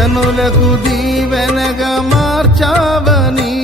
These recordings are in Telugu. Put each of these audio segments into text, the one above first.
జనులకు దీవెనగా మార్చావని,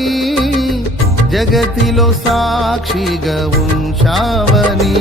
జగతిలో సాక్షిగా ఉంచావని,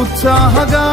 ఉత్సాహగానమునే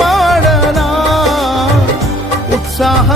పాడనా, ఉత్సాహగానమునే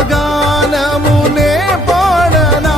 పాడనా.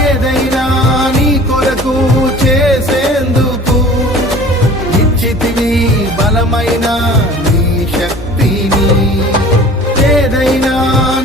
ఏదైనా నీ కొరకు చేసేందుకు ఇచ్చితివి బలమైన నీ శక్తిని. ఏదైనా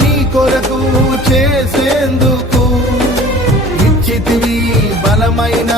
నీ కొరకు చేసేందుకు ఇచ్చితివి బలమైన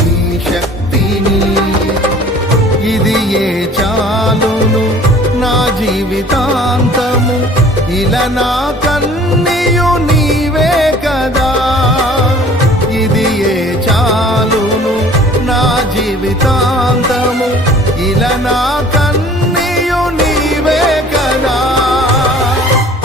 నీ శక్తిని. ఇది ఏ చాలును నా జీవితాంతము, ఇలా నా కన్నీయు నీవే కదా. ఇది ఏ చాలును నా జీవితాంతము, ఇలా నా కన్నీయు నీవే కదా.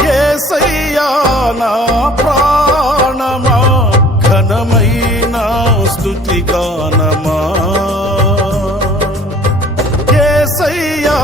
యేసయ్యా నా ప్రాణమా, ఘనమైన స్తుతి గానమా. యేసయ్యా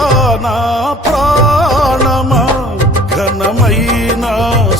నా ప్రాణమా, ఘనమైన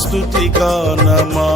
స్తుతి గానమా.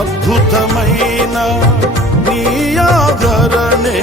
అద్భుతమైన నీ ఆదరణే,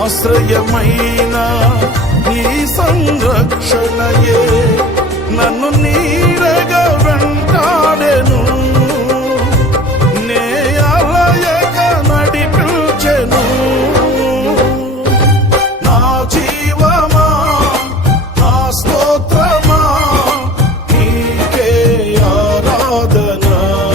ఆశ్రయమైన నీ సంరక్షణయే నన్ను నీ